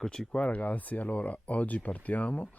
Eccoci qua ragazzi, allora oggi partiamo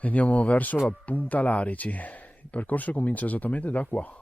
e andiamo verso la Punta Larici. Il percorso comincia esattamente da qua.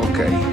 Ok.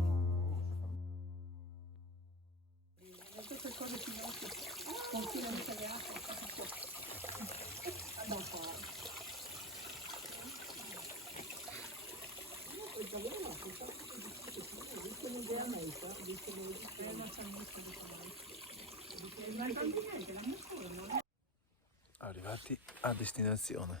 Arrivati a destinazione.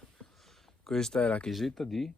Questa è la chiesetta di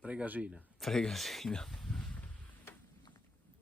Pregasina. Fregasina.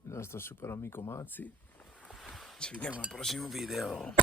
Il nostro super amico Mazzi. Ci vediamo al prossimo video.